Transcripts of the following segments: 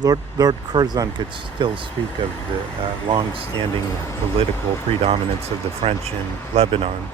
Lord Curzon could still speak of the long-standing political predominance of the French in Lebanon.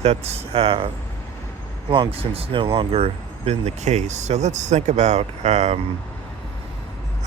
That's long since no longer been the case. So let's think about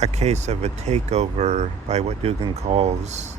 a case of a takeover by what Dugan calls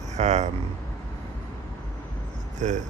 the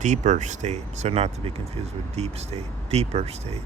deeper state, so not to be confused with deep state, deeper state,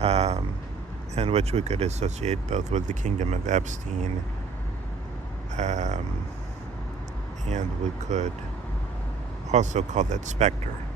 and which we could associate both with the kingdom of Epstein, and we could also call that SPECTRE.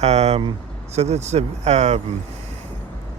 So that's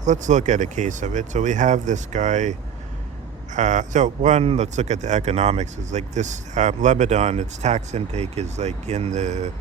let's look at a case of it. So we have this guy. So one, let's look at the economics. Is like this Lebanon, its tax intake is like in the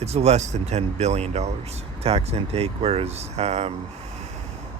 it's less than $10 billion tax intake, whereas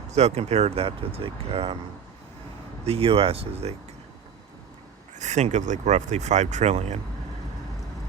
so compared that to like the U.S. is like, I think of like roughly 5 trillion.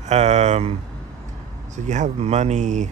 So you have money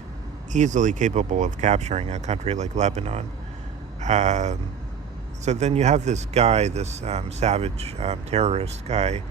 easily capable of capturing a country like Lebanon. So then you have this guy, this savage terrorist guy,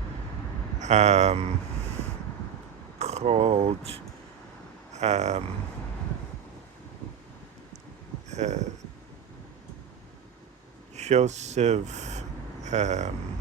called Joseph Aoun.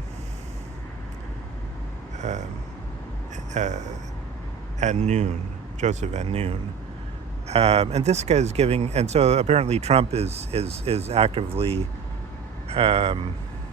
And this guy is giving, and so apparently Trump is actively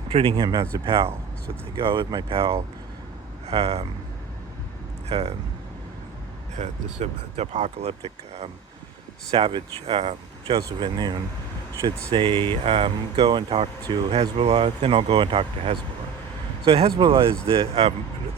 treating him as a pal. So it's like, oh, if my pal, this apocalyptic savage Joseph Aoun should say, go and talk to Hezbollah, then I'll go and talk to Hezbollah. So Hezbollah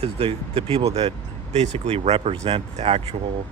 is the people that basically represent the actual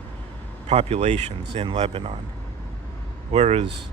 populations in Lebanon, whereas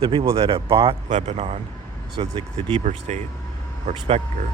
the people that have bought Lebanon, so it's like the deeper state or SPECTRE,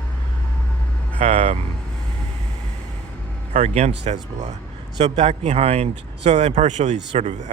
are against Hezbollah. So back behind, so I'm partially sort of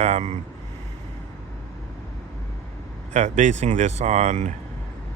basing this on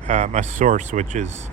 a source which is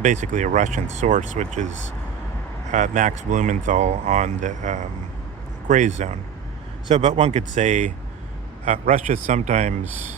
basically a Russian source, which is Max Blumenthal on the gray zone. So, but one could say Russia sometimes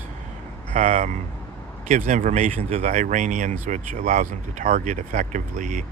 gives information to the Iranians, which allows them to target effectively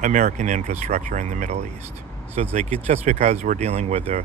American infrastructure in the Middle East. So it's like, just because we're dealing with a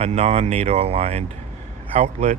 non-NATO aligned outlet,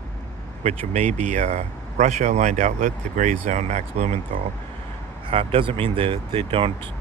which may be a Russia aligned outlet, the gray zone, Max Blumenthal, doesn't mean that they don't,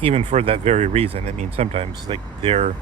even for that very reason. I mean, sometimes like their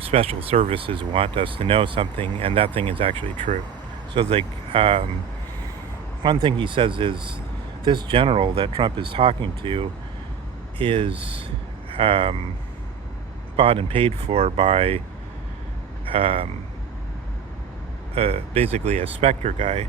special services want us to know something, and that thing is actually true. So it's like, one thing he says is, this general that Trump is talking to is bought and paid for by basically a SPECTRE guy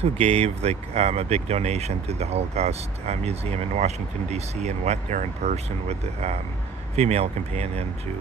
who gave like a big donation to the Holocaust Museum in Washington, D.C. and went there in person with the female companion to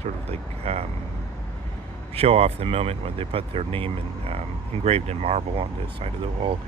sort of like show off the moment when they put their name engraved in marble on the side of the wall.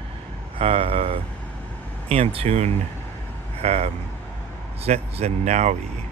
Antoun Sehnaoui.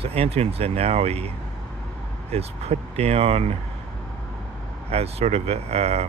So Antoun Sehnaoui is put down as sort of a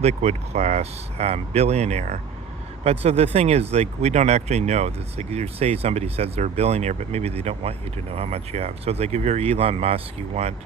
liquid class billionaire. But so the thing is, like, we don't actually know. It's like, you say somebody says they're a billionaire, but maybe they don't want you to know how much you have. So it's like, if you're Elon Musk, you want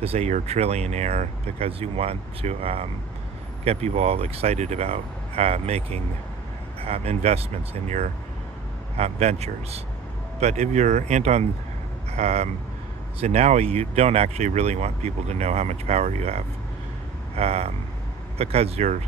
to say you're a trillionaire because you want to get people all excited about making investments in your ventures. But if you're Antoun Sehnaoui, you don't actually really want people to know how much power you have, because you're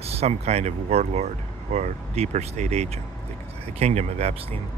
some kind of warlord or deeper state agent, like the kingdom of Epstein.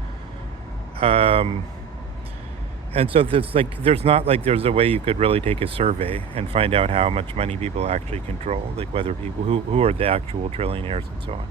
And so there's not like there's a way you could really take a survey and find out how much money people actually control, like whether people who are the actual trillionaires and so on,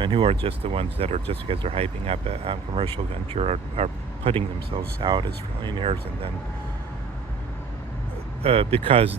and who are just the ones that are just because they're hyping up a commercial venture are putting themselves out as trillionaires, and then because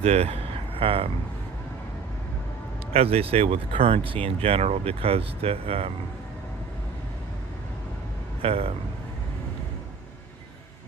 as they say with currency in general, because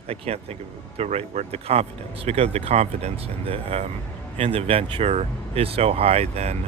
I can't think of the right word, the confidence, because the confidence in the venture is so high, then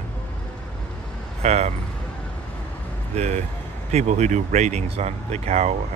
the people who do ratings on like how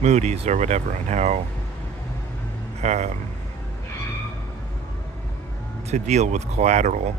Moody's or whatever, on how to deal with collateral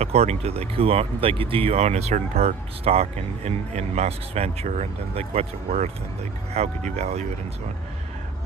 according to like who own, like do you own a certain part stock in Musk's venture, and then like what's it worth, and like how could you value it, and so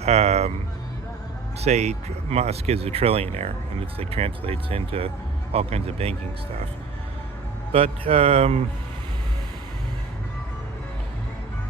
on. Say Musk is a trillionaire, and it's like translates into all kinds of banking stuff, but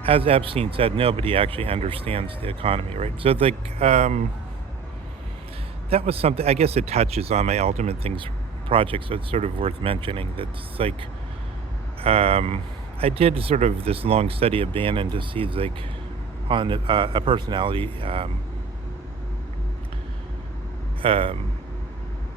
as Epstein said, nobody actually understands the economy, right? So like that was something, I guess it touches on my Ultimate Things project, so it's sort of worth mentioning. That's like I did sort of this long study of Bannon to see like on a personality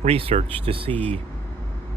research to see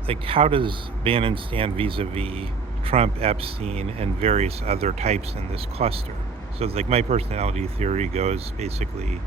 like how does Bannon stand vis-a-vis Trump, Epstein, and various other types in this cluster. So it's like my personality theory goes basically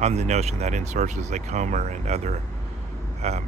on the notion that in sources like Homer and other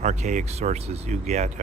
archaic sources, you get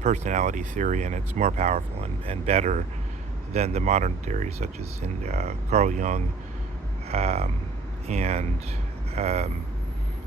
personality theory, and it's more powerful and better than the modern theories, such as in Carl Jung and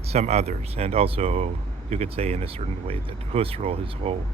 some others. And also, you could say in a certain way that Husserl, his whole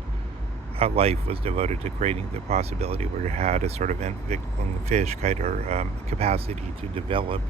life was devoted to creating the possibility where you had a sort of Entwicklungsfähigkeit, or capacity to develop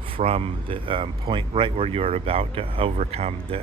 from the point right where you are about to overcome the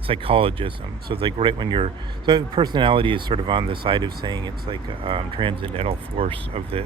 psychologism. So it's like right when you're, so personality is sort of on the side of saying it's like a transcendental force of the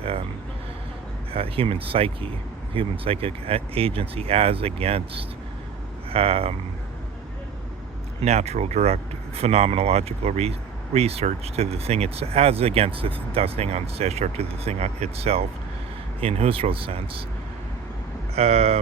human psyche, human psychic agency, as against natural direct phenomenological research to the thing, it's as against the Dasein an sich, or to the thing itself in Husserl's sense. Yeah,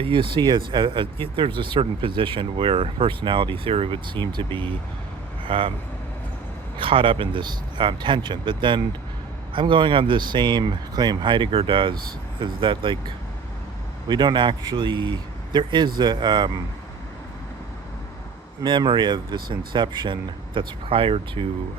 you see there's a certain position where personality theory would seem to be caught up in this tension, but then I'm going on this same claim Heidegger does, is that like we don't actually, there is a memory of this inception that's prior to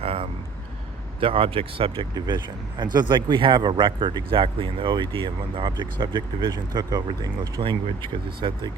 the object-subject division. And so it's like we have a record exactly in the OED of when the object-subject division took over the English language, because it said like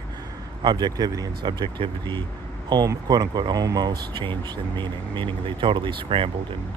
objectivity and subjectivity, quote-unquote, almost changed in meaning they totally scrambled and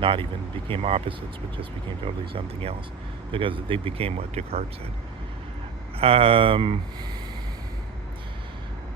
not even became opposites, but just became totally something else, because they became what Descartes said.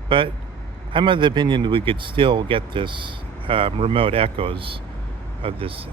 But I'm of the opinion that we could still get this remote echoes of this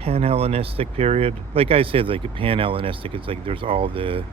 pan-Hellenistic period. Like I said, like a pan-Hellenistic, it's like there's all the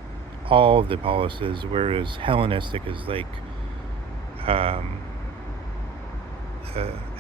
policies, whereas Hellenistic is like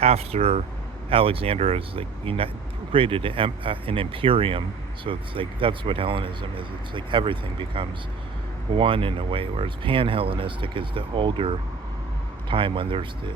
after Alexander is like created an imperium. So it's like that's what Hellenism is. It's like everything becomes one in a way, whereas pan-Hellenistic is the older time when there's the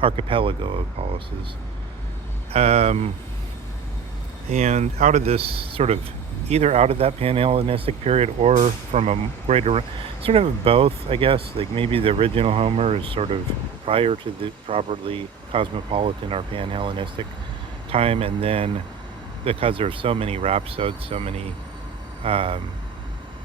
archipelago of policies. And out of this sort of, either out of that pan-Hellenistic period or from a greater, sort of both, I guess, like maybe the original Homer is sort of prior to the properly cosmopolitan or pan-Hellenistic time, and then because there's so many rhapsodes, so many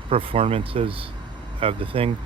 performances of the thing,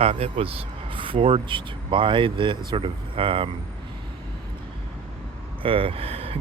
it was forged by the sort of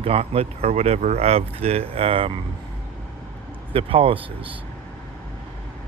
gauntlet or whatever of the policies.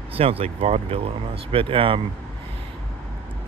Sounds like vaudeville almost, but in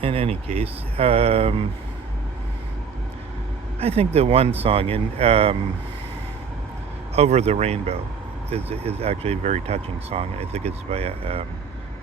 any case, I think the one song in Over the Rainbow is actually a very touching song. I think it's by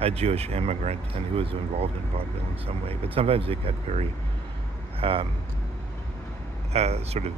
a Jewish immigrant and who was involved in vaudeville in some way. But sometimes it got very um, sort of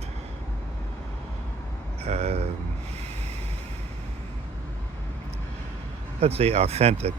let's say authentic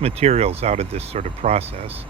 materials out of this sort of process.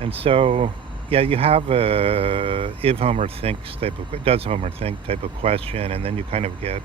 And so, yeah, you have a if Homer thinks type of, does Homer think type of question, and then you kind of get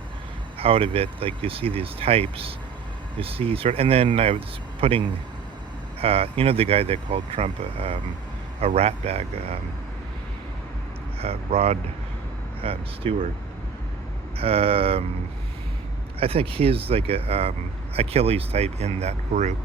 out of it, like you see these types, you see sort of, and then I was putting, the guy that called Trump a rat bag, Rod Stewart. I think he's like a Achilles type in that group,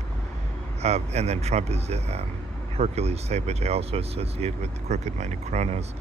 and then Trump is Hercules type, which I also associate with the crooked-minded Kronos.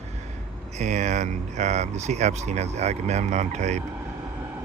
And you see Epstein as Agamemnon type,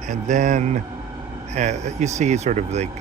and then you see sort of like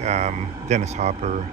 Dennis Hopper.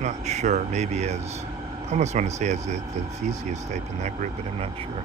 Not sure, maybe as, I almost want to say as the Theseus type in that group, but I'm not sure.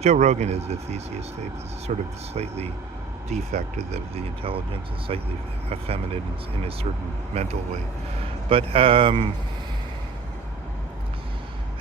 Joe Rogan is the Theseus type. It's sort of slightly defected of the intelligence, and slightly effeminate in a certain mental way. But I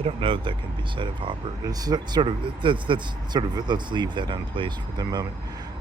don't know if that can be said of Hopper. It's sort of, that's sort of, let's leave that unplaced for the moment.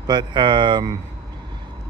But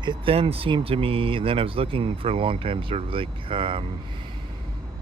it then seemed to me, and then I was looking for a long time, sort of like,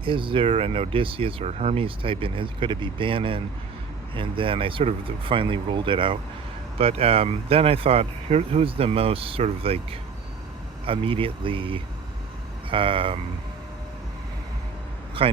is there an Odysseus or Hermes type in it? Could it be Bannon? And then I sort of finally ruled it out. But then I thought, who's the most sort of like immediately kind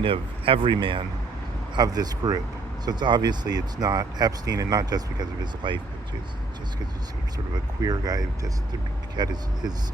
of everyman of this group? So it's obviously it's not Epstein, and not just because of his life, but just because he's sort of a queer guy who just had his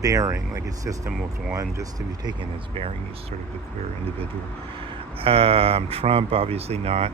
bearing, like his system with one, just to be taking his bearing, he's sort of a queer individual. Trump, obviously not.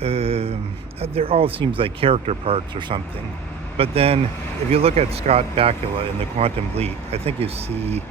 There all seems like character parts or something. But then if you look at Scott Bakula in The Quantum Leap, I think you see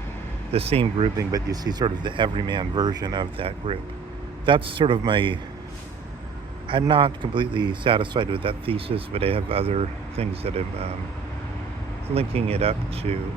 the same grouping, but you see sort of the everyman version of that group. That's sort of I'm not completely satisfied with that thesis, but I have other things that I'm linking it up to.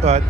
But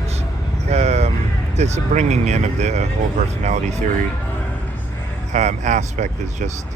this bringing in of the whole personality theory aspect is just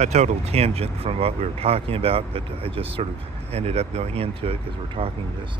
a total tangent from what we were talking about, but I just sort of ended up going into it because we're talking just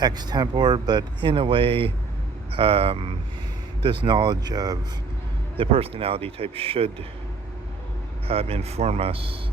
extempore. But in a way, this knowledge of the personality type should inform us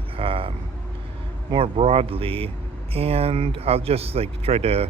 more broadly. And I'll just like try to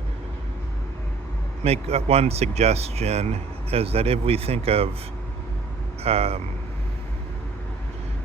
make one suggestion, is that if we think of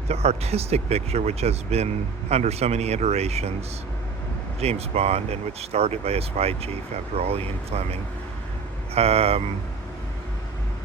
the artistic picture, which has been under so many iterations, James Bond, and which started by a spy chief, after all, Ian Fleming,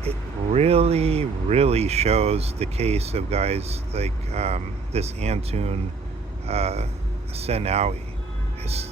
it really, really shows the case of guys like this Antoun Sehnaoui. It's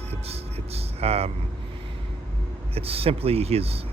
simply it's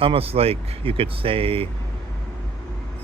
almost like you could say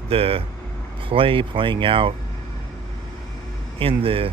the play playing out in the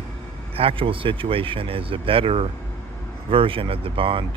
actual situation is a better version of the Bond,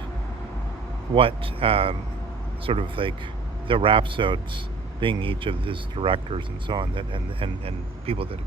what sort of like the rhapsodes being each of these directors and so on, that and people that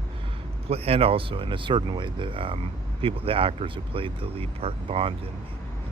play, and also in a certain way the actors who played the lead part in Bond in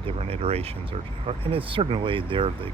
different iterations, or in a certain way they're like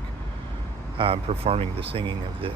performing the singing of the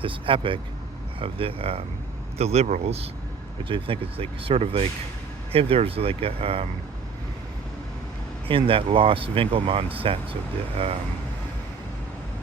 this epic of the liberals, which I think is like sort of like, if there's like a in that Lost Winkelmann sense of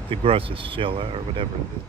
the großes Stille, or whatever, the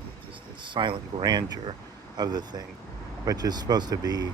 silent grandeur of the thing, which is supposed to be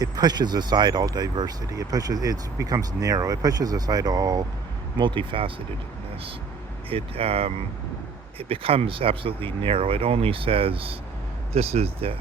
it pushes aside all diversity. It becomes narrow. It pushes aside all multifacetedness. It becomes absolutely narrow. It only says, this is the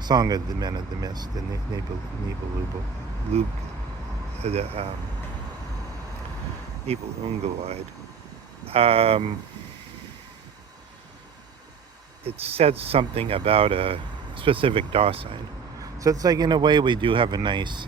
Song of the Men of the Mist, the Nibelungenlied, Evil Ungolide. Um, it said something about a specific Dasein. So it's like, in a way, we do have a nice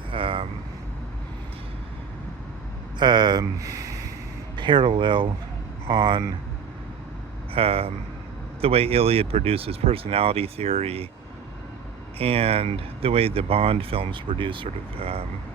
parallel on the way Iliad produces personality theory and the way the Bond films produce sort of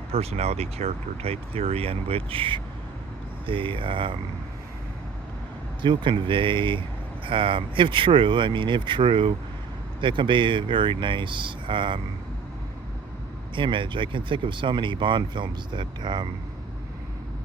personality character type theory, in which they do convey, if true, they convey a very nice image. I can think of so many Bond films that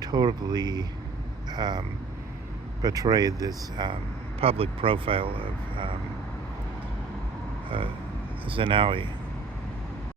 totally portray this public profile of Sehnaoui.